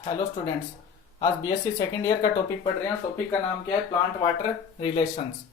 Hello students. आज BSc second year का topic पढ़ रहे हैं। टॉपिक का नाम क्या है? Plant water relations.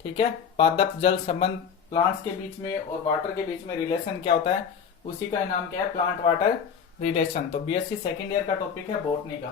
ठीक है, पादप जल संबंध, प्लांट्स के बीच में और वाटर के बीच में रिलेशन क्या होता है, उसी का नाम क्या है? Plant water relation. तो बीएससी सेकंड ईयर का टॉपिक है बॉटनी का।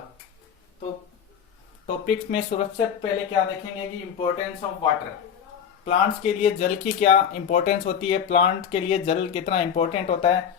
तो टॉपिक्स में सबसे पहले क्या देखेंगे कि इंपॉर्टेंस ऑफ वाटर। प्लांट्स के लिए जल की क्या इंपॉर्टेंस होती है, प्लांट के लिए जल कितना इंपॉर्टेंट होता है,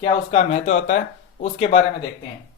क्या उसका महत्व होता है, उसके बारे में देखते हैं।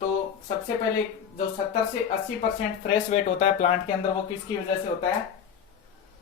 तो सबसे पहले जो 70 से 80% फ्रेश वेट होता है प्लांट के अंदर, वो किसकी वजह से होता है?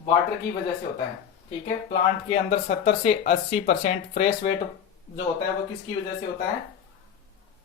वाटर की वजह से होता है। ठीक है, प्लांट के अंदर 70 से 80% फ्रेश वेट जो होता है वो किसकी वजह से होता है?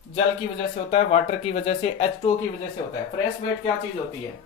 जल की वजह से होता है, वाटर की वजह से, H2O की वजह से होता है। फ्रेश वेट क्या चीज होती है?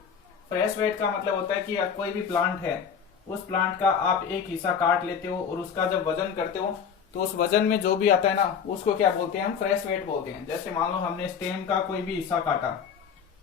फ्रेश वेट का मतलब होता है कि कोई भी प्लांट है, उस प्लांट का आप एक हिस्सा काट लेते हो और उसका जब वजन करते हो तो उस वजन में जो भी आता है ना, उसको क्या बोलते हैं? हम फ्रेश वेट बोलते हैं। जैसे मान लो हमने स्टेम का कोई भी हिस्सा काटा,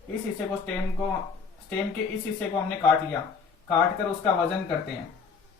इस हिस्से को स्टेम के इस हिस्से को हमने काट लिया, काट कर उसका वजन करते हैं।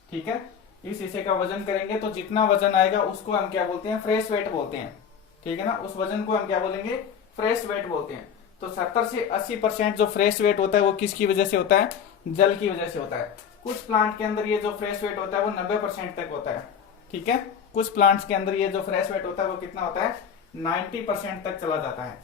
ठीक है, इस हिस्से का वजन करेंगे तो जितना वजन आएगा उसको हम क्या बोलते हैं? फ्रेश वेट बोलते हैं। ठीक है ना, उस वजन को हम क्या बोलेंगे? फ्रेश वेट बोलते हैं। तो 70 से 80% जो फ्रेश वेट होता है वो किसकी वजह से होता है? जल की वजह से होता है। कुछ प्लांट के अंदर ये जो फ्रेश वेट होता है वो 90% तक होता है। ठीक है, कुछ प्लांट्स के अंदर ये जो फ्रेश वेट होता है वो कितना होता है? 90% तक चला जाता है।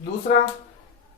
दूसरा,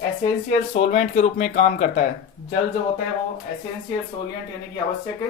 एसेंशियल सोलवेंट के रूप में काम करता है। जल जो होता है वो एसेंशियल सोलवेंट यानी कि आवश्यक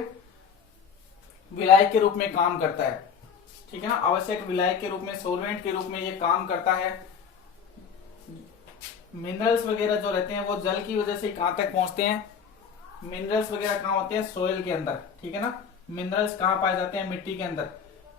विलायक के रूप में काम करता है। ठीक है ना, आवश्यक विलायक के रूप में, सोलवेंट के रूप में ये काम करता है। मिनरल्स वगैरह जो रहते हैं वो जल की वजह से कहां तक पहुंचते हैं? मिनरल्स वगैरह कहां होते हैं? सोयल के अंदर। ठीक है ना, मिनरल्स कहां पाए जाते हैं? मिट्टी के अंदर।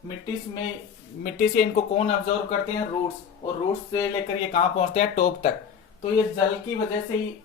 मिट्टी से इनको कौन ऑब्जर्व करते हैं? रूट्स। और रूट्स से लेकर ये कहां पहुंचते हैं? टॉप तक। तो ये जल की वजह से ही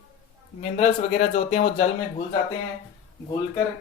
मिनरल्स वगैरह जो होते हैं वो जल में घुल जाते हैं, घुलकर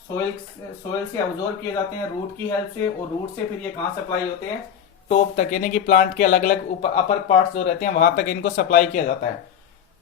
सोयल से ऑब्जॉर्व किए जाते हैं रूट की हेल्प से, और रूट से फिर ये कहां सप्लाई होते हैं? टॉप तक, यानी कि प्लांट के अलग अलग अपर पार्ट्स जो रहते हैं वहां तक इनको सप्लाई किया जाता है।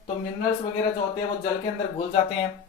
तो मिनरल्स वगैरह जो होते हैं वो जल के अंदर घुल जाते हैं।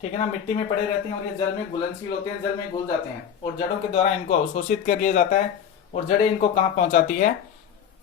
ठीक है ना, मिट्टी में पड़े रहते हैं और ये जल में घुलनशील होते हैं, जल में घुल जाते हैं और जड़ों के द्वारा इनको अवशोषित कर लिया जाता है। और जड़ें इनको कहां पहुंचाती है?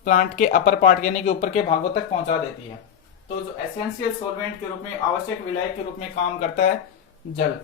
प्लांट के अपर पार्ट यानी कि ऊपर के भागों तक पहुंचा देती है। तो जो एसेंशियल सोलवेंट के रूप में, आवश्यक विलायक के रूप में काम करता है जल।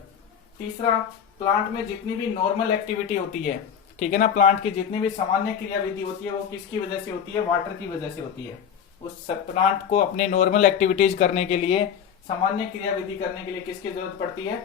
तीसरा, प्लांट में जितनी भी नॉर्मल एक्टिविटी होती है, ठीक है ना, प्लांट की जितनी भी सामान्य क्रियाविधि होती है वो किसकी वजह से होती है? वाटर की वजह से होती है। उस प्लांट को अपने नॉर्मल एक्टिविटीज करने के लिए, सामान्य क्रियाविधि करने के लिए किसकी जरूरत पड़ती है?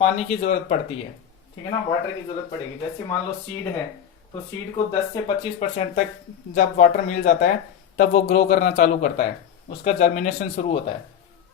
पानी की जरूरत पड़ती है। ठीक है ना, वाटर की जरूरत पड़ेगी। जैसे मान लो सीड है, तो सीड को 10 से 25% तक जब वाटर मिल जाता है तब वो ग्रो करना चालू करता है, उसका जर्मिनेशन शुरू होता है।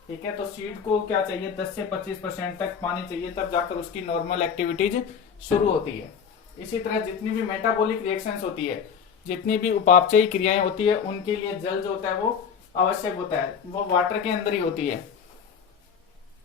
ठीक है, तो सीड को क्या चाहिए? 10 से 25% तक पानी चाहिए, तब जाकर उसकी नॉर्मल एक्टिविटीज शुरू होती है। इसी तरह जितनी भी मेटाबॉलिक रिएक्शंस होती है, जितनी भी उपापचयी क्रियाएं होती है, उनके लिए जल जो होता है वो आवश्यक होता है, वो वाटर के अंदर ही होती है।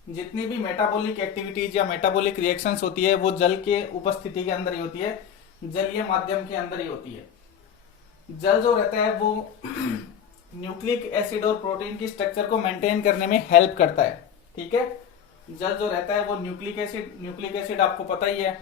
जितनी भी मेटाबॉलिक एक्टिविटीज या मेटाबॉलिक रिएक्शंस होती है वो जल के उपस्थिति के अंदर ही होती है, जलीय माध्यम के अंदर ही होती है। जल जो रहता है वो न्यूक्लिक एसिड और प्रोटीन की स्ट्रक्चर को मेंटेन करने में हेल्प करता है। ठीक है, जल जो रहता है वो न्यूक्लिक एसिड आपको पता ही है,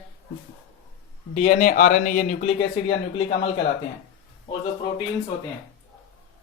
डीएनए आरएनए ये न्यूक्लिक एसिड या न्यूक्लिक अम्ल कहलाते हैं। और जो प्रोटीन्स होते हैं,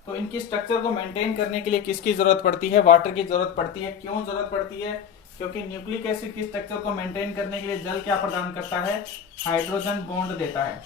तो इनकी स्ट्रक्चर को मेंटेन करने के लिए किसकी जरूरत पड़ती है? वाटर की जरूरत पड़ती है। क्यों जरूरत पड़ती है? क्योंकि न्यूक्लिक एसिड की स्ट्रक्चर को मेंटेन करने के लिए जल क्या प्रदान करता है? हाइड्रोजन बॉन्ड देता है।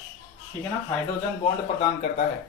ठीक है ना, हाइड्रोजन बॉन्ड प्रदान करता है।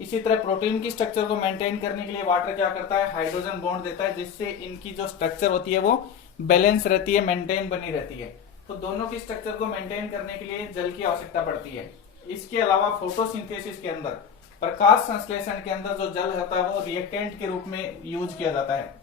इसी तरह प्रोटीन की स्ट्रक्चर को मेंटेन करने के लिए वाटर क्या करता है? हाइड्रोजन बॉन्ड देता है, जिससे इनकी जो स्ट्रक्चर होती है वो बैलेंस रहती है, मेंटेन बनी रहती है। तो दोनों की स्ट्रक्चर को मेंटेन करने के लिए जल की आवश्यकता पड़ती है। इसके अलावा फोटोसिंथेसिस के अंदर, प्रकाश संश्लेषण के अंदर जो जल होता है वो रिएक्टेंट के रूप में यूज किया जाता है।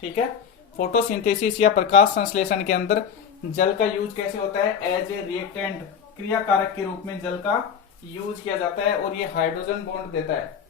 ठीक है, फोटोसिंथेसिस या प्रकाश संश्लेषण के अंदर जल का यूज कैसे होता है? एज ए रिएक्टेंट, क्रियाकारक के रूप में जल का यूज किया जाता है। और ये हाइड्रोजन बॉन्ड देता है।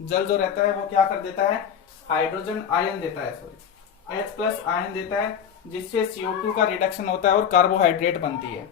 जल जो रहता है वो क्या कर देता है? हाइड्रोजन आयन देता है, सॉरी H+ आयन देता है, जिससे CO2 का रिडक्शन होता है और कार्बोहाइड्रेट बनती है।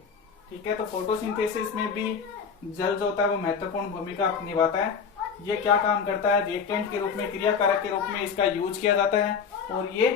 ठीक है, तो फोटोसिंथेसिस में भी जल जो होता है वो महत्वपूर्ण भूमिका निभाता है। ये क्या काम करता है? रिएक्टेंट के रूप में, क्रियाकारक के रूप में इसका यूज किया जाता है। और ये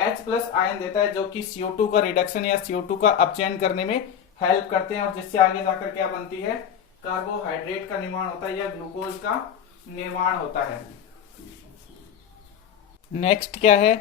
H+ आयन देता है जो कि CO2 का रिडक्शन या CO2 का अपचयन करने में हेल्प करते हैं, और जिससे आगे जाकर क्या बनती है? कार्बोहाइड्रेट का निर्माण होता है या ग्लूकोज का निर्माण होता है। नेक्स्ट क्या है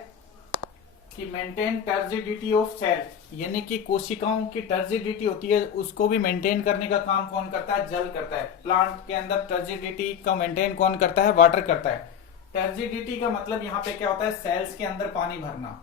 कि मेंटेन टर्जिडिटी ऑफ सेल, यानी कि कोशिकाओं की टर्जिडिटी होती है उसको भी मेंटेन करने का काम कौन करता है? जल करता है। प्लांट के अंदर टर्जिडिटी का मेंटेन कौन करता है? वाटर करता है। टर्जिडिटी का मतलब यहाँ पे क्या होता है? सेल्स के अंदर पानी भरना,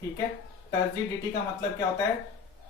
ठीक है। टर्जिडिटी का मतलब क्या होता है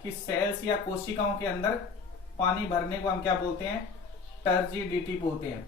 कि सेल्स या कोशिकाओं के अंदर पानी भरने को हम क्या बोलते हैं? टर्जिडिटी बोलते हैं,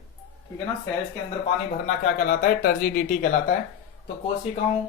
ठीक है ना। सेल्स के अंदर पानी भरना क्या कहलाता है? टर्जिडिटी कहलाता है। तो कोशिकाओं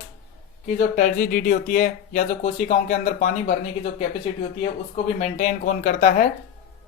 की जो टर्जिडिटी होती है या जो कोशिकाओं के अंदर पानी भरने की जो कैपेसिटी होती है उसको भी मेंटेन कौन करता है?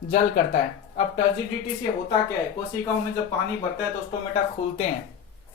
जल करता है। अब टर्जिडिटी से होता क्या है? कोशिकाओं में जब पानी भरता है तो स्टोमेटा खुलते हैं,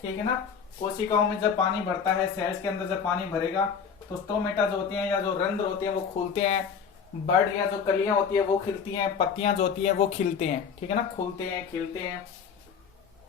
ठीक है ना। कोशिकाओं में जब पानी भरता है, सेल्स के अंदर जब पानी भरेगा तो स्टोमेटा जो होती हैं या जो रंध्र होते हैं वो खुलते हैं, बर्ड या जो कलियां होती है वो खिलती हैं, पत्तियां जो होती है वो खिलते हैं, ठीक है ना। खुलते हैं, खिलते हैं।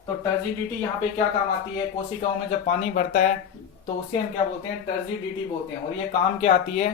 तो टर्जिडिटी यहाँ पे क्या काम आती है? कोशिकाओं में जब पानी भरता है तो उसे हम क्या बोलते हैं? टर्जिडिटी बोलते हैं। और ये काम क्या आती है?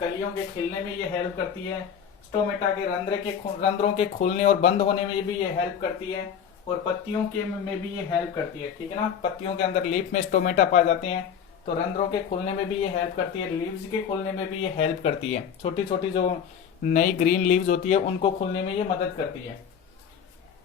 कलियों के खिलने में ये हेल्प करती है। स्टोमेटा के रंध्रों के खुलने और बंद होने में भी ये हेल्प करती है। और पत्तियों के में भी ये हेल्प करती है, ठीक है ना। पत्तियों के अंदर लीफ में स्टोमेटा पाए जाते हैं तो रंध्रों के खुलने में भी ये हेल्प करती है। लीव्स के खुलने में भी ये हेल्प करती है। छोटी छोटी जो नई ग्रीन लीव्स होती है उनको खुलने में ये मदद करती है।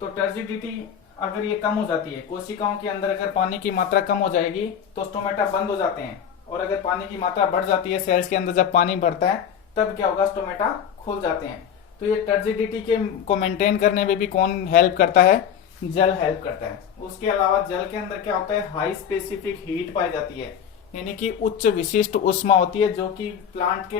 तो टर्जिडिटी अगर ये कम हो जाती है, कोशिकाओं के अंदर अगर पानी की मात्रा कम हो जाएगी तो स्टोमेटा बंद हो जाते हैं। और अगर पानी की मात्रा बढ़ जाती है, सेल्स के अंदर जब पानी बढ़ता है तब क्या होगा? स्टोमेटा खुल जाते हैं। तो ये टर्जिडिटी के को मेंटेन करने में भी कौन हेल्प करता है? जल हेल्प करता है। उसके अलावा जल के अंदर क्या होता है? हाई स्पेसिफिक हीट पाई जाती है, यानी कि उच्च विशिष्ट उष्मा होती है जो कि प्लांट के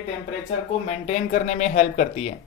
टेम्परेचर को मेंटेन करने में हेल्प करती है,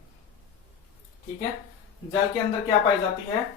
ठीक है। जल के अंदर क्या पाई जाती है?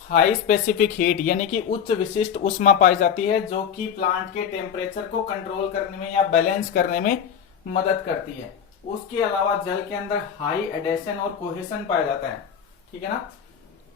हाई स्पेसिफिक हीट, यानी कि उच्च विशिष्ट उष्मा पाई जाती है जो कि प्लांट के टेम्परेचर को कंट्रोल करने में या बैलेंस करने में मदद करती है। उसके अलावा जल के अंदर हाई एडेशन और कोहेशन पाया जाता है, ठीक है ना।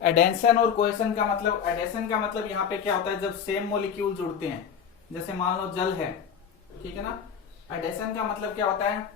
एडेशन और कोहेशन का मतलब, एडेशन का मतलब यहाँ पे क्या होता है? जब सेम मॉलिक्यूल जुड़ते हैं, जैसे मान लो जल है, ठीक है ना। एडेशन का मतलब क्या होता है?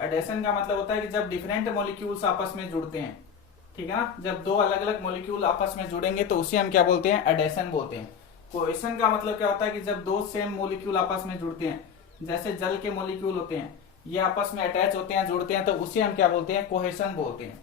एडेशन का मतलब होता है कि जब डिफरेंट मॉलिक्यूल्स आपस में जुड़ते हैं, ठीक है ना। जब दो अलग अलग मॉलिक्यूल आपस में जुड़ेंगे तो उसे हम क्या बोलते हैं? एडेशन बोलते हैं। कोहेशन का मतलब क्या होता है कि जब दो सेम मॉलिक्यूल आपस में जुड़ते हैं, जैसे जल के मॉलिक्यूल होते हैं, ये आपस में अटैच होते हैं, जुड़ते हैं, तो उसे हम क्या बोलते हैं? कोहेशन बोलते हैं।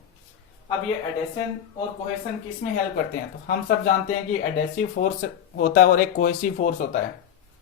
अब ये एडेशन और कोहेशन किस में हेल्प करते हैं? तो हम सब जानते हैं कि एडेसिव फोर्स होता है और एक कोहेसिव फोर्स होता है,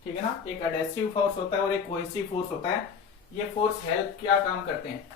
ठीक है ना। एक एडेसिव फोर्स होता है और एक कोहेसिव फोर्स होता है। ये फोर्स हेल्प क्या काम करते हैं?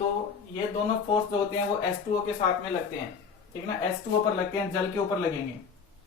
तो ये दोनों फोर्स जो होते हैं वो H2O के साथ में लगते हैं, ठीक है ना। H2O पर लगते हैं, जल के ऊपर लगेंगे।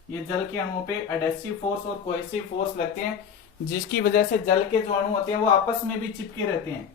ये जल के अणुओं पे एडेसिव फोर्स और कोहेसिव फोर्स लगते हैं, जिसकी वजह से जल के जो अणु होते हैं वो आपस में भी चिपके रहते हैं,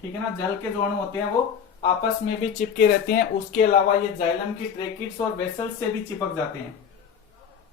ठीक है ना। जल के जो अणु होते हैं वो आपस में भी चिपके रहते हैं। उसके अलावा ये जाइलम की ट्रेकिड्स और वेसल्स से भी चिपक जाते हैं,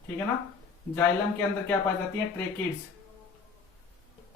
ठीक है ना। जाइलम के अंदर क्या पाई जाती है? ट्रेकिड्स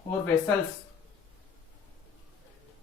और वेसल्स।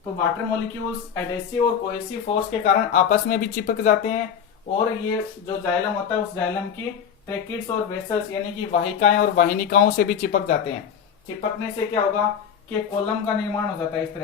तो वाटर मॉलिक्यूल्स एडेसिव और कोहेसिव फोर्स के कारण आपस में भी चिपक जाते हैं। और ये जो जाइलम होता है उस जाइलम की ट्रेकिड्स और वेसल्स यानी कि वाहिकाएं और वाहिनिकाओं से भी चिपक जाते हैं। चिपकने से क्या होगा कि कॉलम का निर्माण हो जाता है। इस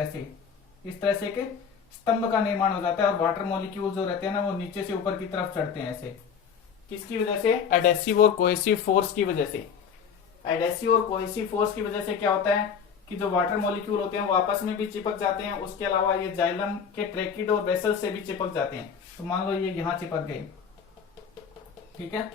तरह से के स्तंभ का निर्माण हो जाता है। और वाटर मॉलिक्यूल जो रहते हैं ना वो नीचे से ऊपर की तरफ चढ़ते हैं ऐसे। किसकी वजह से? एडेसिव और कोहेसिव फोर्स की वजह से। एडेसिव और कोहेसिव फोर्स की वजह से क्या होता है कि जो वाटर मॉलिक्यूल होते हैं वो आपस में भी चिपक जाते हैं। उसके अलावा ये जाइलम के ट्रेकिड और वेसल से भी चिपक जाते हैं। तो मान लो ये यहाँ चिपक गए, ठीक है।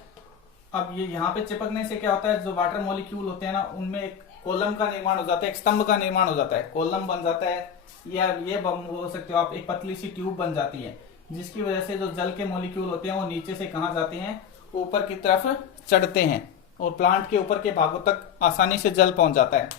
अब ये यहाँ पे चिपकने से क्या होता है? जो वाटर मॉलिक्यूल होते हैं ना उनमें एक कॉलम का निर्माण हो जाता है, एक स्तंभ का निर्माण हो जाता है, कॉलम बन जाता है, या ये बोल सकते हो आप एक पतली सी ट्यूब बन जाती है, जिसकी वजह से जो जल के मॉलिक्यूल होते हैं वो नीचे से कहाँ जाते हैं? ऊपर की तरफ चढ़ते हैं और प्लांट के ऊपर के भागों तक आसानी से जल पहुंच जाता है।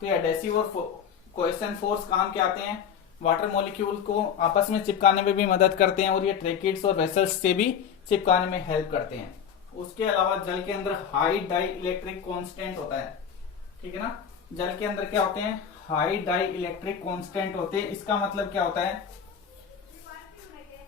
तो ये एडेसिव और कोहेशन फोर्स काम के आते हैं, वाटर मॉलिक्यूल को आपस में चिपकाने में भी मदद करते हैं और ये ट्रेकिड्स और वेसल्स से भी चिपकाने में हेल्प करते हैं। उसके अलावा जल के अंदर हाई डाई इलेक्ट्रिक कांस्टेंट होता है, ठीक है ना। जल के अंदर क्या होते हैं? हाई डाई इलेक्ट्रिक कांस्टेंट होते हैं। इसका मतलब क्या होता है?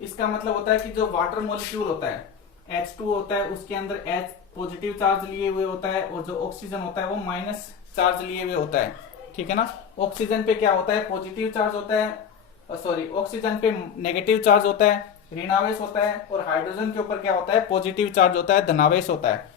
इसका मतलब होता है कि जो वाटर मॉलिक्यूल होता है H2 होता है, उसके अंदर H पॉजिटिव चार्ज लिए हुए होता है और जो ऑक्सीजन होता है वो माइनस चार्ज लिए हुए होता है, ठीक है ना। ऑक्सीजन पे क्या होता है? पॉजिटिव चार्ज होता है, ऑक्सीजन पे नेगेटिव चार्ज होता है, ऋणावेश होता है। और हाइड्रोजन के ऊपर क्या होता है? पॉजिटिव चार्ज होता है, धनावेश होता है।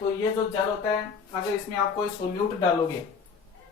तो ये जो जल होता है, अगर इसमें आप कोई सोल्यूट डालोगे,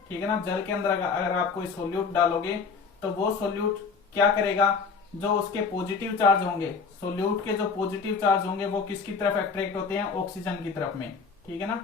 ठीक है ना, जल के अंदर अगर आप कोई सोल्यूट डालोगे तो वो सोल्यूट क्या करेगा, जो उसके पॉजिटिव चार्ज होंगे, सोल्यूट के जो पॉजिटिव चार्ज होंगे वो किसकी तरफ अट्रैक्ट होते हैं, ऑक्सीजन की तरफ में, ठीक है ना।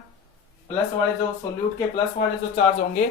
प्लस वाले जो सोल्यूट के प्लस वाले जो चार्ज होंगे,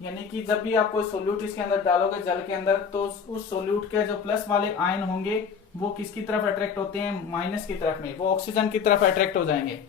यानी कि जब भी आप कोई सोल्यूट इसके अंदर डालोगे जल के अंदर, तो उस सोल्यूट के जो प्लस वाले आयन होंगे वो किसकी तरफ अट्रैक्ट होते हैं, माइनस की तरफ में, वो ऑक्सीजन की तरफ अट्रैक्ट हो जाएंगे।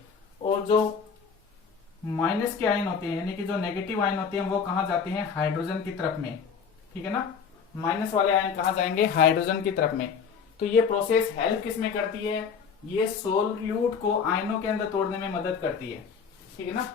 और जो माइनस के आयन होते हैं, यानी कि जो नेगेटिव आयन होते हैं, वो कहां जाते हैं, हाइड्रोजन की तरफ में, ठीक है ना। माइनस वाले आयन कहां जाएंगे, हाइड्रोजन की तरफ में। तो ये प्रोसेस हेल्प किस में करती है, ये सोल्यूट को आयनों के अंदर तोड़ने में मदद करती है, ठीक है ना।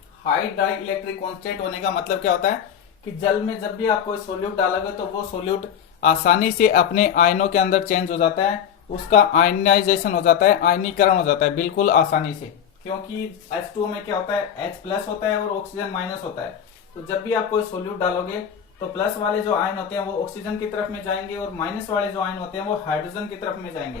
हाई डाई इलेक्ट्रिक कांस्टेंट होने का मतलब क्या होता है कि जल में जब भी आप कोई सोल्यूट डालोगे तो वो सोल्यूट आसानी से अपने आयनों के अंदर चेंज हो जाता है, उसका आयनाइजेशन हो जाता है, आयनीकरण हो जाता है बिल्कुल आसानी से, क्योंकि H2O में क्या होता है, H प्लस होता है और ऑक्सीजन माइनस होता है। तो जब भी आप कोई सोल्यूट डालोगे तो प्लस वाले जो आयन होते हैं वो ऑक्सीजन की तरफ में जाएंगे और माइनस वाले जो आयन होते हैं वो हाइड्रोजन की तरफ में जाएंगे।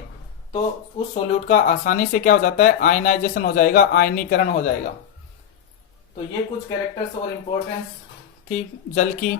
तो उस सोल्यूट का आसानी से क्या हो जाता है, आयनाइजेशन हो जाएगा, आयनीकरण हो जाएगा। तो ये कुछ कैरेक्टर्स और इम्पोर्टेंस थी जल की।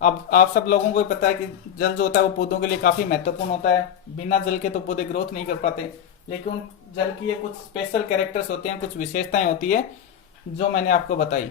अब आप सब लोगों को पता है कि जल जो होता है वो पौधों के लिए काफी महत्वपूर्ण होता है, बिना जल के तो पौधे ग्रोथ नहीं कर पाते, लेकिन जल की ये कुछ स्पेशल कैरेक्टर्स होते हैं, कुछ विशेषताएं होती है जो मैंने आपको बताई।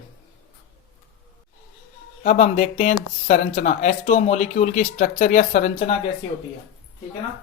अब हम देखते हैं संरचना, H2O मॉलिक्यूल की स्ट्रक्चर या संरचना कैसी होती है, ठीक है ना।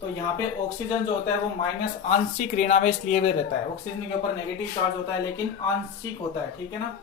तो यहाँ पे ऑक्सीजन जो होता है वो माइनस आंशिक ऋणावेश लिए हुए रहता है, ऑक्सीजन के ऊपर नेगेटिव चार्ज होता है लेकिन आंशिक होता है, ठीक है ना,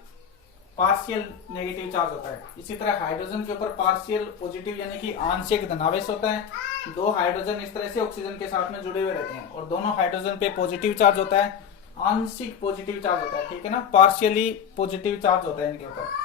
पार्शियल नेगेटिव चार्ज होता है। इसी तरह हाइड्रोजन के ऊपर पार्शियल पॉजिटिव यानी कि आंशिक धनावेश होता है। दो हाइड्रोजन इस तरह से ऑक्सीजन के साथ में जुड़े हुए रहते हैं और दोनों हाइड्रोजन पे पॉजिटिव चार्ज होता है, आंशिक पॉजिटिव चार्ज होता है, ठीक है ना, पार्शियली पॉजिटिव चार्ज होता है इनके ऊपर।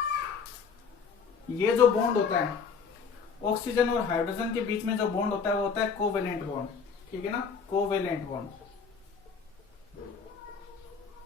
ये जो बॉन्ड होता है ऑक्सीजन और हाइड्रोजन के बीच में जो बॉन्ड होता है वो होता है कोवेलेंट बॉन्ड, ठीक है ना, कोवेलेंट बॉन्ड।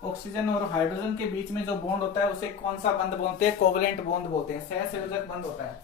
ऑक्सीजन और हाइड्रोजन के बीच में जो बॉन्ड होता है उसे कौन सा बंध बोलते हैं, कोवेलेंट बॉन्ड बोलते हैं, सहसंयोजक बंध होता है।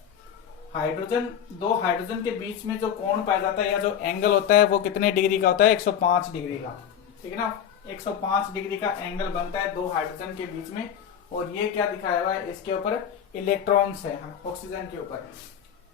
हाइड्रोजन, दो हाइड्रोजन के बीच में जो कोण पाया जाता है या जो एंगल होता है वो कितने डिग्री का होता है, 105 डिग्री का, ठीक है ना, 105 डिग्री का एंगल बनता है दो हाइड्रोजन के बीच में। और ये क्या दिखाया हुआ है, इसके ऊपर इलेक्ट्रॉन्स है ऑक्सीजन के ऊपर।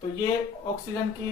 तो ये ऑक्सीजन की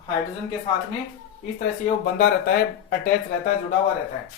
हाइड्रोजन के साथ में इस तरह से वो बंधा रहता है, अटैच रहता है, जुड़ा हुआ रहता है।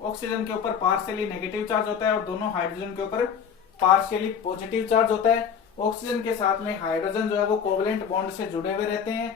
ऑक्सीजन के ऊपर पार्शियली नेगेटिव चार्ज होता है और दोनों हाइड्रोजन के ऊपर पार्शियली पॉजिटिव चार्ज होता है। ऑक्सीजन के साथ में हाइड्रोजन जो है वो कोवेलेंट बॉन्ड से जुड़े हुए रहते हैं।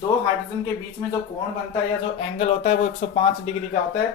दो हाइड्रोजन के बीच में जो कोण बनता है या जो एंगल होता है वो 105 डिग्री का होता है,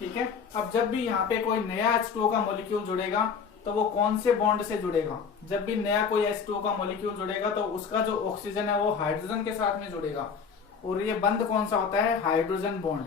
ठीक है। अब जब भी यहाँ पे कोई नया H2O का मॉलिक्यूल जुड़ेगा तो वो कौन से बॉन्ड से जुड़ेगा, जब भी नया कोई H2O का मॉलिक्यूल जुड़ेगा तो उसका जो ऑक्सीजन है वो हाइड्रोजन के साथ में जुड़ेगा। और ये बंध कौन सा होता है, हाइड्रोजन बॉन्ड।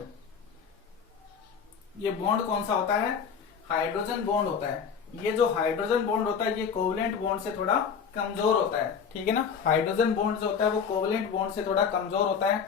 ये बॉन्ड कौन सा होता है, हाइड्रोजन बॉन्ड होता है। ये जो हाइड्रोजन बॉन्ड होता है ये कोवेलेंट बॉन्ड से थोड़ा कमजोर होता है, ठीक है ना। हाइड्रोजन बॉन्ड जो होता है वो कोवेलेंट बॉन्ड से थोड़ा कमजोर होता है,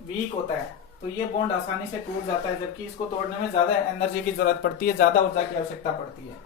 वीक होता है। तो ये बॉन्ड आसानी से टूट जाता है, जबकि इसको तोड़ने में ज्यादा एनर्जी की जरूरत पड़ती है, ज्यादा ऊर्जा की आवश्यकता पड़ती है।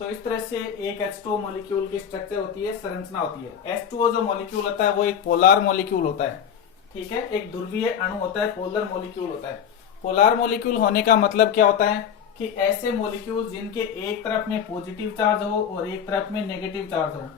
तो इस तरह से एक H2O मॉलिक्यूल की स्ट्रक्चर होती है, संरचना होती है। H2O जो मॉलिक्यूल होता है वो एक पोलर मॉलिक्यूल होता है, ठीक है, एक ध्रुवीय अणु होता है, पोलर मॉलिक्यूल होता है। पोलर मॉलिक्यूल होने का मतलब क्या होता है कि ऐसे मॉलिक्यूल जिनके एक तरफ में पॉजिटिव चार्ज हो और एक तरफ में नेगेटिव चार्ज हो,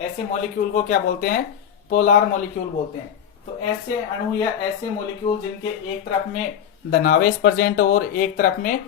ऐसे मॉलिक्यूल को क्या बोलते हैं, पोलर मॉलिक्यूल बोलते हैं। तो ऐसे अणु या ऐसे मॉलिक्यूल जिनके एक तरफ में धनावेश प्रेजेंट हो और एक तरफ में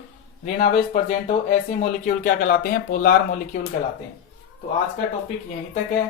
ऋणावेश प्रेजेंट हो, ऐसे मॉलिक्यूल क्या कहलाते हैं, पोलर मॉलिक्यूल कहलाते हैं। तो आज का टॉपिक यहीं तक है।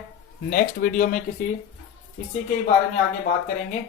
नेक्स्ट वीडियो में इसी के बारे में आगे बात करेंगे,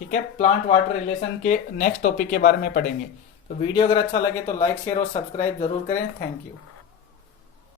ठीक है। प्लांट वाटर रिलेशन के नेक्स्ट टॉपिक के बारे में पढ़ेंगे। तो वीडियो अगर अच्छा लगे तो लाइक, शेयर और सब्सक्राइब जरूर करें। Thank you.